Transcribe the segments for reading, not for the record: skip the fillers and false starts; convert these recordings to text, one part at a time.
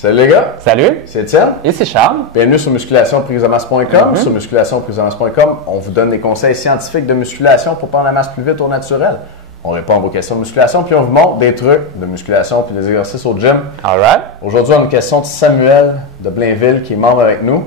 Salut les gars! Salut! C'est Étienne. Et c'est Charles. Bienvenue sur musculationpriseamasse.com. Sur musculationpriseamasse.com, on vous donne des conseils scientifiques de musculation pour prendre la masse plus vite au naturel. On répond à vos questions de musculation, puis on vous montre des trucs de musculation puis des exercices au gym. Alright. Aujourd'hui, on a une question de Samuel de Blainville qui est membre avec nous.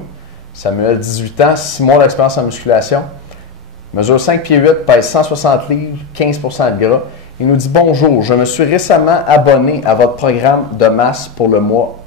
Samuel, 18 ans, 6 mois d'expérience en musculation. Mesure 5 pieds 8, pèse 160 livres, 15% de gras. Il nous dit « Bonjour, je me suis récemment abonné à votre programme de masse pour le mois. »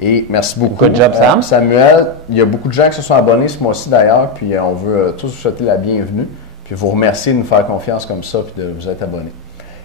Et merci beaucoup. Good job, Sam. Samuel, il y a beaucoup de gens qui se sont abonnés ce mois-ci d'ailleurs, puis on veut tous vous souhaiter la bienvenue, puis vous remercier de nous faire confiance comme ça, puis de vous être abonné.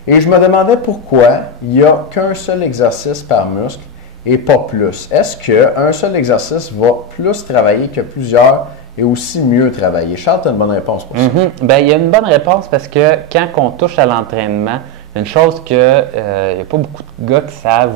Et je me demandais pourquoi il n'y a qu'un seul exercice par muscle et pas plus. Est-ce qu'un seul exercice va plus travailler que plusieurs et aussi mieux travailler? Charles, tu as une bonne réponse pour ça. Bien, il y a une bonne réponse parce que quand on touche à l'entraînement, une chose que il n'y a pas beaucoup de gars qui savent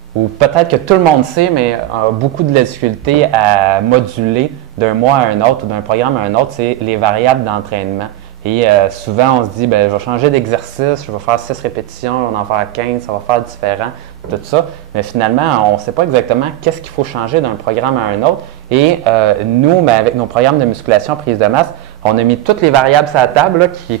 ou peut-être que tout le monde sait, mais a beaucoup de difficulté à moduler d'un mois à un autre ou d'un programme à un autre, c'est les variables d'entraînement. Et souvent, on se dit, ben, je vais changer d'exercice, je vais faire 6 répétitions, je vais en faire 15, ça va faire différent, tout ça. Mais finalement, on ne sait pas exactement qu'est-ce qu'il faut changer d'un programme à un autre. Et nous, ben, avec nos programmes de musculation, prise de masse, on a mis toutes les variables sur la table là, qui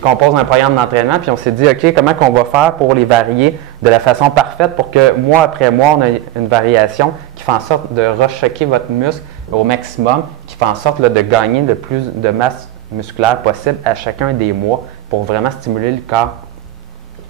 composent un programme d'entraînement, puis on s'est dit, OK, comment on va faire pour les varier de la façon parfaite pour que mois après mois, on ait une variation qui fait en sorte de rechoquer votre muscle au maximum, qui fait en sorte là, de gagner le plus de masse musculaire possible à chacun des mois pour vraiment stimuler le corps.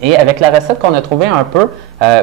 Et avec la recette qu'on a trouvée un peu,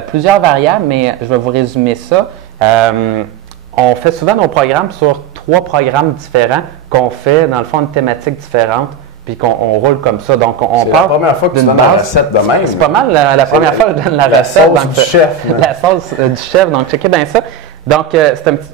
plusieurs variables, mais je vais vous résumer ça. On fait souvent nos programmes sur 3 programmes différents qu'on fait, dans le fond, une thématique différente, puis qu'on roule comme ça. Donc, on C'est part la première fois que tu donnes la recette de même. C'est pas mal la première fois que je donne la recette. Sauce du chef. La sauce du chef, donc checkez bien ça. Donc,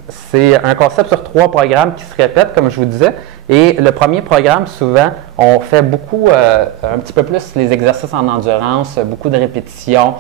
c'est un concept sur 3 programmes qui se répètent, comme je vous disais. Et le premier programme, souvent, on fait beaucoup, un petit peu plus les exercices en endurance, beaucoup de répétitions,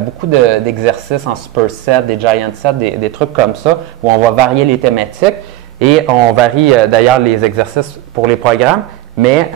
beaucoup d'exercices en superset, des giant sets, des trucs comme ça, où on va varier les thématiques. Et on varie d'ailleurs les exercices pour les programmes, mais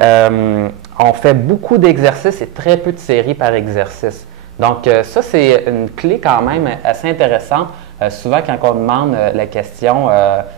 on fait beaucoup d'exercices et très peu de séries par exercice. Donc, ça, c'est une clé quand même assez intéressante. Souvent, quand on demande la question,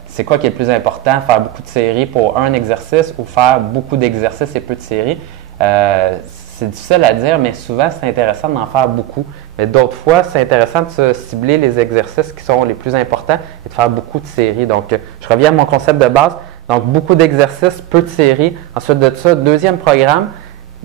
c'est quoi qui est le plus important, faire beaucoup de séries pour un exercice ou faire beaucoup d'exercices et peu de séries? C'est difficile à dire, mais souvent, c'est intéressant d'en faire beaucoup. Mais d'autres fois, c'est intéressant de se cibler les exercices qui sont les plus importants et de faire beaucoup de séries. Donc, je reviens à mon concept de base. Donc, beaucoup d'exercices, peu de séries. Ensuite de ça, deuxième programme,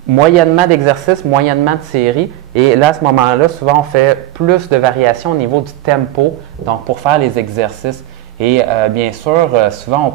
moyennement d'exercices, moyennement de séries. Et là, à ce moment-là, souvent, on fait plus de variations au niveau du tempo, donc pour faire les exercices. Et bien sûr, souvent, on ne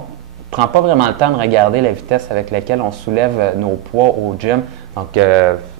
prend pas vraiment le temps de regarder la vitesse avec laquelle on soulève nos poids au gym. Donc,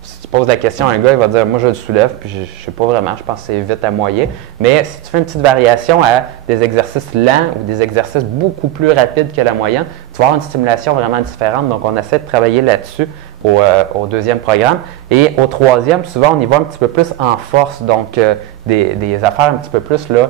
si tu poses la question à un gars, il va dire « Moi, je le soulève, puis je ne sais pas vraiment, je pense que c'est vite à moyen. » Mais si tu fais une petite variation à des exercices lents ou des exercices beaucoup plus rapides que la moyenne, tu vas avoir une stimulation vraiment différente. Donc, on essaie de travailler là-dessus au deuxième programme. Et au troisième, souvent, on y va un petit peu plus en force. Donc, des affaires un petit peu plus là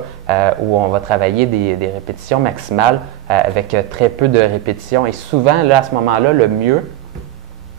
où on va travailler des répétitions maximales avec très peu de répétitions. Et souvent, là, à ce moment-là, le mieux,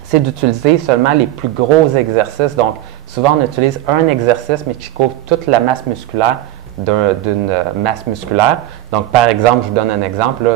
c'est d'utiliser seulement les plus gros exercices. Donc, souvent, on utilise un exercice, mais qui couvre toute la masse musculaire d'une masse musculaire. Donc, par exemple, je vous donne un exemple, là,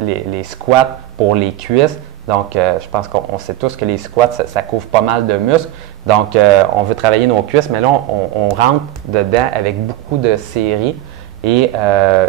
les squats pour les cuisses. Donc, je pense qu'on sait tous que les squats, ça couvre pas mal de muscles. Donc, on veut travailler nos cuisses, mais là, on rentre dedans avec beaucoup de séries et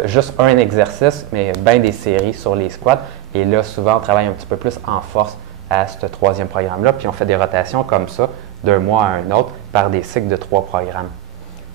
juste un exercice, mais bien des séries sur les squats. Et là, souvent, on travaille un petit peu plus en force à ce troisième programme-là. Puis, on fait des rotations comme ça, d'un mois à un autre, par des cycles de 3 programmes.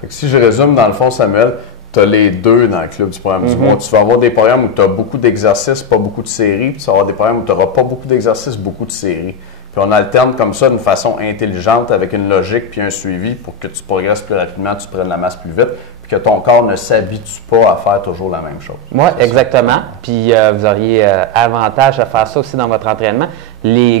Fait que si je résume, dans le fond, Samuel, tu as les deux dans le club du programme du mois. Tu vas avoir des programmes où tu as beaucoup d'exercices, pas beaucoup de séries, puis tu vas avoir des programmes où tu n'auras pas beaucoup d'exercices, beaucoup de séries. Puis on alterne comme ça d'une façon intelligente, avec une logique puis un suivi pour que tu progresses plus rapidement, tu prennes la masse plus vite, puis que ton corps ne s'habitue pas à faire toujours la même chose. Oui, exactement. Puis vous auriez avantage à faire ça aussi dans votre entraînement. Les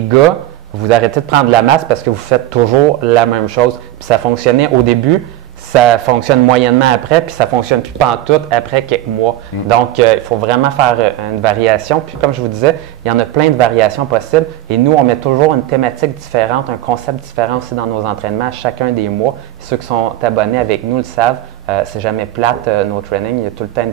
gars, vous arrêtez de prendre de la masse parce que vous faites toujours la même chose. Puis ça fonctionnait au début. ça fonctionne moyennement après, puis ça fonctionne plus pantoute après quelques mois. Donc, il faut vraiment faire une variation. Puis, comme je vous disais, il y en a plein de variations possibles. Et nous, on met toujours une thématique différente, un concept différent aussi dans nos entraînements à chacun des mois. Ceux qui sont abonnés avec nous le savent. C'est jamais plate, nos trainings. Il y a tout le temps une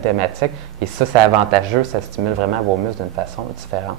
thématique. Et ça, c'est avantageux. Ça stimule vraiment vos muscles d'une façon différente.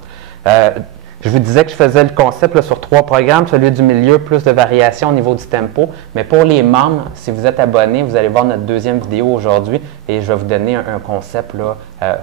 Je vous disais que je faisais le concept là, sur 3 programmes, celui du milieu, plus de variation au niveau du tempo. Mais pour les membres, si vous êtes abonné, vous allez voir notre deuxième vidéo aujourd'hui et je vais vous donner un concept, là,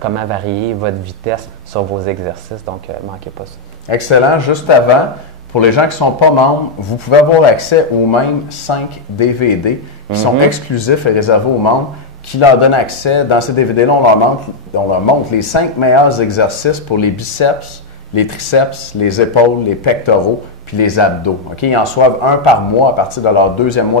comment varier votre vitesse sur vos exercices. Donc, ne manquez pas ça. Excellent. Juste avant, pour les gens qui ne sont pas membres, vous pouvez avoir accès aux mêmes 5 DVD qui sont exclusifs et réservés aux membres, qui leur donnent accès. Dans ces DVD-là, on leur montre les 5 meilleurs exercices pour les biceps, les triceps, les épaules, les pectoraux, puis les abdos. Okay? Ils en reçoivent un par mois à partir de leur 2e mois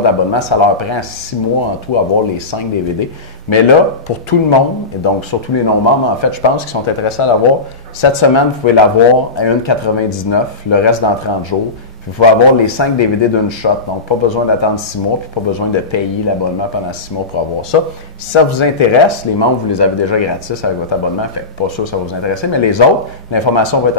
d'abonnement. Ça leur prend 6 mois en tout à avoir les 5 DVD. Mais là, pour tout le monde, et donc surtout les non-membres, en fait, je pense qu'ils sont intéressés à l'avoir. Cette semaine, vous pouvez l'avoir à 1,99$, le reste dans 30 jours. Puis vous pouvez avoir les 5 DVD d'une shot. Donc, pas besoin d'attendre 6 mois, puis pas besoin de payer l'abonnement pendant 6 mois pour avoir ça. Si ça vous intéresse, les membres, vous les avez déjà gratis avec votre abonnement, fait que pas sûr que ça va vous intéresser. Mais les autres, l'information va être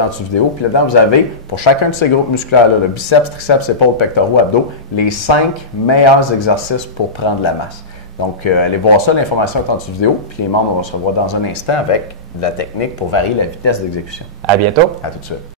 en dessous vidéo. Puis là-dedans, vous avez, pour chacun de ces groupes musculaires-là, le biceps, triceps, épaules, pectoraux, abdos, les 5 meilleurs exercices pour prendre la masse. Donc, allez voir ça, l'information est en dessous vidéo. Puis les membres vont se revoir dans un instant avec de la technique pour varier la vitesse d'exécution. À bientôt. À tout de suite.